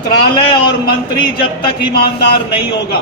मंत्रालय और मंत्री जब तक ईमानदार नहीं होगा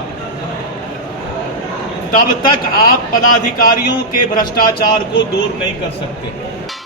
तब तक आप पदाधिकारियों के भ्रष्टाचार को दूर नहीं कर सकते।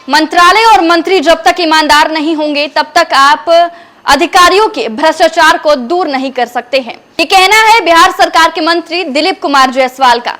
मंत्रालय और मंत्री जब तक ईमानदार नहीं होंगे तब तक आप अधिकारियों के भ्रष्टाचार को दूर नहीं कर सकते हैं। ये कहना है बिहार सरकार के मंत्री दिलीप कुमार जायसवाल का।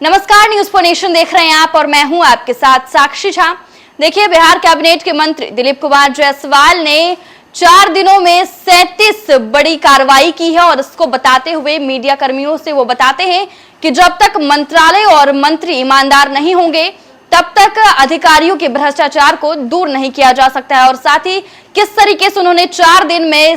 नमस्कार, न्यूज फॉर नेशन देख रहे हैं आप और मैं हूं आपके साथ साक्षी झा। देखिए, बिहार कैबिनेट के मंत्री दिलीप कुमार जायसवाल ने 4 दिनों में 37 बड़ी कार्रवाई की है और इसको बताते हुए मीडिया कर्मियों से वो बताते हैं कि जब तक मंत्रालय और मंत्री ईमानदार नहीं होंगे तब तक अधिकारियों के भ्रष्टाचार को दूर नहीं किया जा सकता है। और साथ ही किस तरीके से उन्होंने 4 दिन में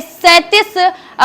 37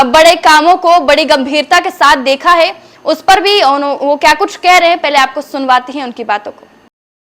बड़े कामों को बड़ी गंभीरता के साथ देखा है, उस पर भी वो क्या कुछ कह रहे हैं, पहले आपको सुनवाते हैं उनकी बातों को।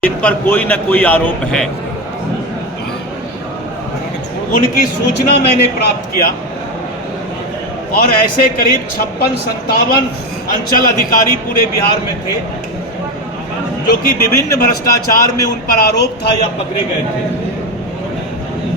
इन पर कोई न कोई आरोप है, उनकी सूचना मैंने प्राप्त किया और ऐसे करीब 56-57 अंचल अधिकारी पूरे बिहार में थे जो कि विभिन्न भ्रष्टाचार में उन पर आरोप था या पकड़े गए थे।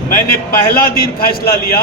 मैंने पहला दिन फैसला लिया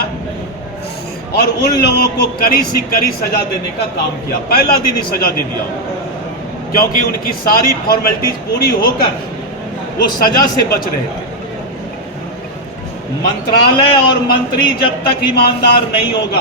और उन लोगों को कड़ी से कड़ी सजा देने का काम किया। पहला दिन ही सजा दे दिया, क्योंकि उनकी सारी फॉर्मेलिटीज पूरी होकर वो सजा से बच रहे थे। मंत्रालय और मंत्री जब तक ईमानदार नहीं होगा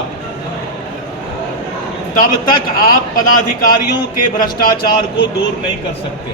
तब तक आप पदाधिकारियों के भ्रष्टाचार को दूर नहीं कर सकते।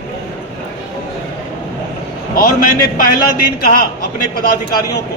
और मैंने पहला दिन कहा अपने पदाधिकारियों को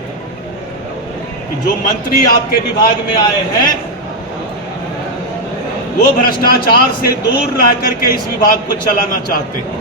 कि जो मंत्री आपके विभाग में आए हैं वो भ्रष्टाचार से दूर रह करके इस विभाग को चलाना चाहते हैं।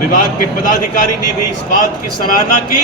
विभाग के पदाधिकारी ने भी इस बात की सराहना की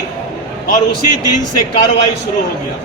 और उसी दिन से कार्रवाई शुरू हो गया।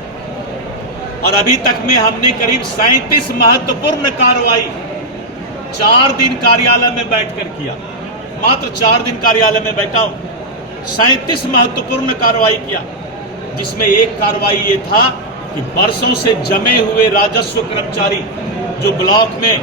और अभी तक में हमने करीब 37 महत्वपूर्ण कार्रवाई 4 दिन कार्यालय में बैठकर किया। मात्र 4 दिन कार्यालय में बैठा हूं, 37 महत्वपूर्ण कार्रवाई किया, जिसमें एक कार्रवाई ये था कि बरसों से जमे हुए राजस्व कर्मचारी जो ब्लॉक में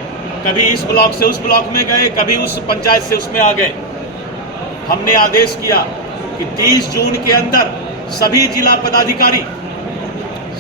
कभी इस ब्लॉक से उस ब्लॉक में गए, कभी उस पंचायत से उसमें आ गए, हमने आदेश किया कि 30 जून के अंदर सभी जिला पदाधिकारी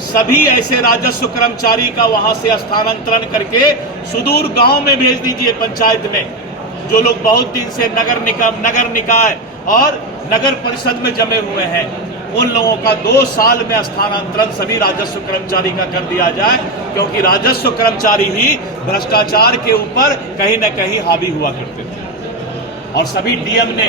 सभी ऐसे राजस्व कर्मचारी का वहां से स्थानांतरण करके सुदूर गांव में भेज दीजिए। पंचायत में जो लोग बहुत दिन से नगर निकाय और नगर परिषद में जमे हुए हैं, उन लोगों का 2 साल में स्थानांतरण सभी राजस्व कर्मचारी का कर दिया जाए, क्योंकि राजस्व कर्मचारी ही भ्रष्टाचार के ऊपर कहीं न कहीं हावी हुआ करते थे। और सभी डीएम ने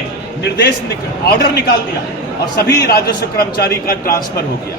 ऑर्डर निकाल दिया और सभी राजस्व कर्मचारी का ट्रांसफर हो गया।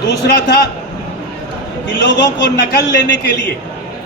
दूसरा था कि लोगों को नकल लेने के लिए,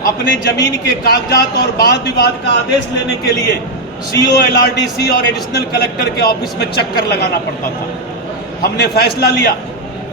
अपने जमीन के कागजात और वाद विवाद का आदेश लेने के लिए सीओ, एलआरडीसी और एडिशनल कलेक्टर के ऑफिस में चक्कर लगाना पड़ता था। हमने फैसला लिया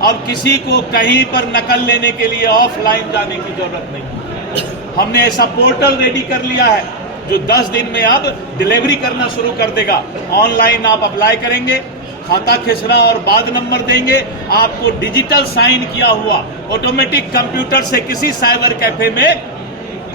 अब किसी को कहीं पर नकल लेने के लिए ऑफलाइन जाने की जरूरत नहीं। हमने ऐसा पोर्टल रेडी कर लिया है जो 10 दिन में अब डिलीवरी करना शुरू कर देगा। ऑनलाइन आप अप्लाई करेंगे, खाता खिसरा और बाद नंबर देंगे, आपको डिजिटल साइन किया हुआ ऑटोमेटिक कंप्यूटर से किसी साइबर कैफे में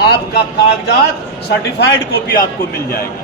आपका कागजात सर्टिफाइड कॉपी आपको मिल जाएगी।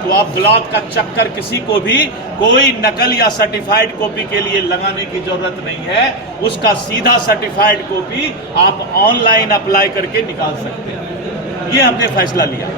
तो आप ब्लॉक का चक्कर किसी को भी कोई नकल या सर्टिफाइड कॉपी के लिए लगाने की जरूरत नहीं है। उसका सीधा सर्टिफाइड कॉपी आप ऑनलाइन अप्लाई करके निकाल सकते हैं। ये हमने फैसला लिया।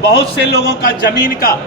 बहुत से लोगों का जमीन का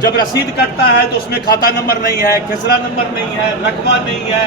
जब रसीद कटता है तो उसमें खाता नंबर नहीं है, खिसरा नंबर नहीं है, रकबा नहीं है,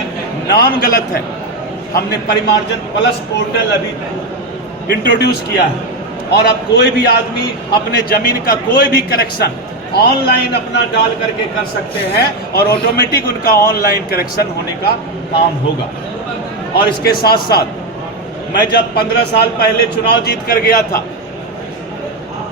नाम गलत है। हमने परिमार्जन प्लस पोर्टल अभी इंट्रोड्यूस किया है और अब कोई भी आदमी अपने जमीन का कोई भी करेक्शन ऑनलाइन अपना डाल करके कर सकते हैं और ऑटोमेटिक उनका ऑनलाइन करेक्शन होने का काम होगा। और इसके साथ साथ मैं जब 15 साल पहले चुनाव जीत कर गया था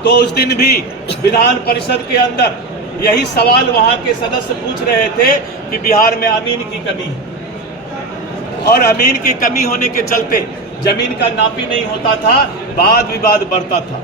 तो उस दिन भी विधान परिषद के अंदर यही सवाल वहां के सदस्य पूछ रहे थे कि बिहार में अमीन की कमी है और अमीन की कमी होने के चलते जमीन का नापी नहीं होता था, वाद विवाद बढ़ता था।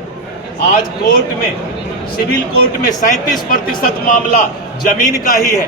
आज कोर्ट में, सिविल कोर्ट में 37% मामला जमीन का ही है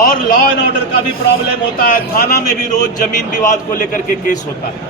और लॉ एंड ऑर्डर का भी प्रॉब्लम होता है। थाना में भी रोज जमीन विवाद को लेकर के केस होता है।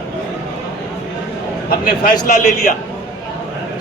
हमने फैसला ले लिया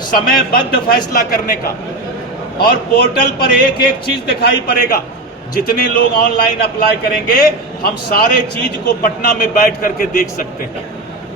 समयबद्ध फैसला करने का और पोर्टल पर एक एक चीज दिखाई पड़ेगा। जितने लोग ऑनलाइन अप्लाई करेंगे हम सारे चीज को पटना में बैठ करके देख सकते हैं।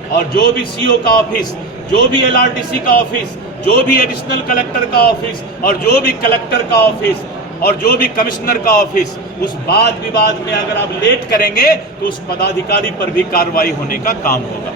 और जो भी सीओ का ऑफिस, जो भी एलआरडीसी का ऑफिस, जो भी एडिशनल कलेक्टर का ऑफिस और जो भी कलेक्टर का ऑफिस और जो भी कमिश्नर का ऑफिस, उस वाद विवाद में अगर आप लेट करेंगे तो उस पदाधिकारी पर भी कार्रवाई होने का काम होगा।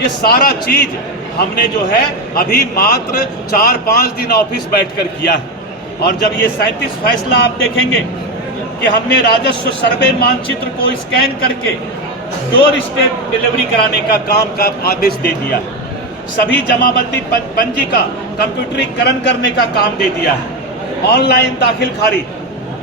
ये सारा चीज हमने जो है अभी मात्र 4-5 दिन ऑफिस बैठकर किया है। और जब ये 37 फैसला आप देखेंगे कि हमने राजस्व सर्वे मानचित्र को स्कैन करके डोर स्टेप डिलीवरी कराने का काम का आदेश दे दिया है, सभी जमाबंदी पंजी का कंप्यूटरीकरण करने का काम दे दिया है, ऑनलाइन दाखिल खारिज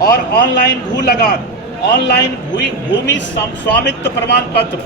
और ऑनलाइन भू लगान, ऑनलाइन भूमि स्वामित्व प्रमाण पत्र,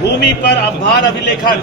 भूमि पर आभार अभिलेखन,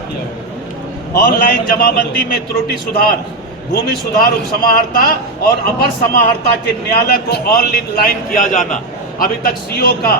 ऑनलाइन जमाबंदी में त्रुटि सुधार, भूमि सुधार उपसमाहर्ता और अपर समाहर्ता के न्यायालय को ऑनलाइन किया जाना। अभी तक सीओ का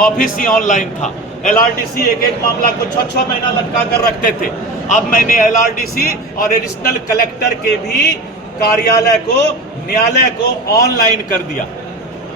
ऑफिस ही ऑनलाइन था। एलआरडीसी एक मामला को 6-6 महीना लटका कर रखते थे। अब मैंने एलआरडीसी और एडिशनल कलेक्टर के भी कार्यालय को, न्यायालय को ऑनलाइन कर दिया।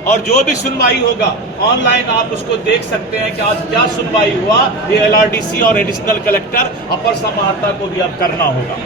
और जो भी सुनवाई होगा ऑनलाइन आप उसको देख सकते हैं कि आज क्या सुनवाई हुआ। ये एलआरडीसी और एडिशनल कलेक्टर अपर समाहर्ता को भी अब करना होगा।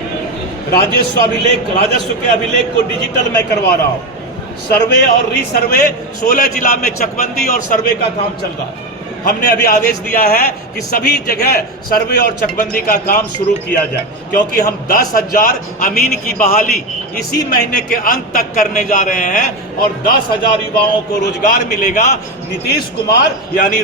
राजस्व के अभिलेख को डिजिटल में करवा रहा हूं। सर्वे और रीसर्वे 16 जिला में चकबंदी और सर्वे का काम चल रहा है। हमने अभी आदेश दिया है कि सभी जगह सर्वे और चकबंदी का काम शुरू किया जाए, क्योंकि हम 10,000 अमीन की बहाली इसी महीने के अंत तक करने जा रहे हैं और 10,000 युवाओं को रोजगार मिलेगा। नीतीश कुमार यानी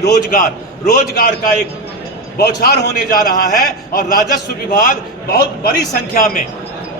रोजगार का एक बौछार होने जा रहा है और राजस्व विभाग बहुत बड़ी संख्या में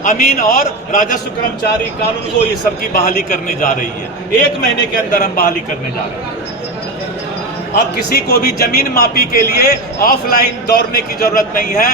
अमीन और राजस्व कर्मचारी कानून को ये सब की बहाली करने जा रही है। 1 महीने के अंदर हम बहाली करने जा रहे हैं। अब किसी को भी जमीन मापी के लिए ऑफलाइन दौड़ने की जरूरत नहीं है।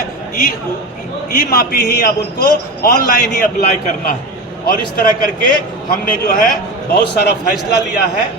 ई मापी ही अब उनको ऑनलाइन ही अप्लाई करना है। और इस तरह करके हमने जो है बहुत सारा फैसला लिया है।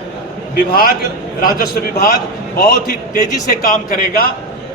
राजस्व विभाग बहुत ही तेजी से काम करेगा।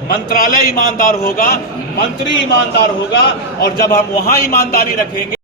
मंत्रालय ईमानदार होगा, मंत्री ईमानदार होगा और जब हम वहां ईमानदारी रखेंगे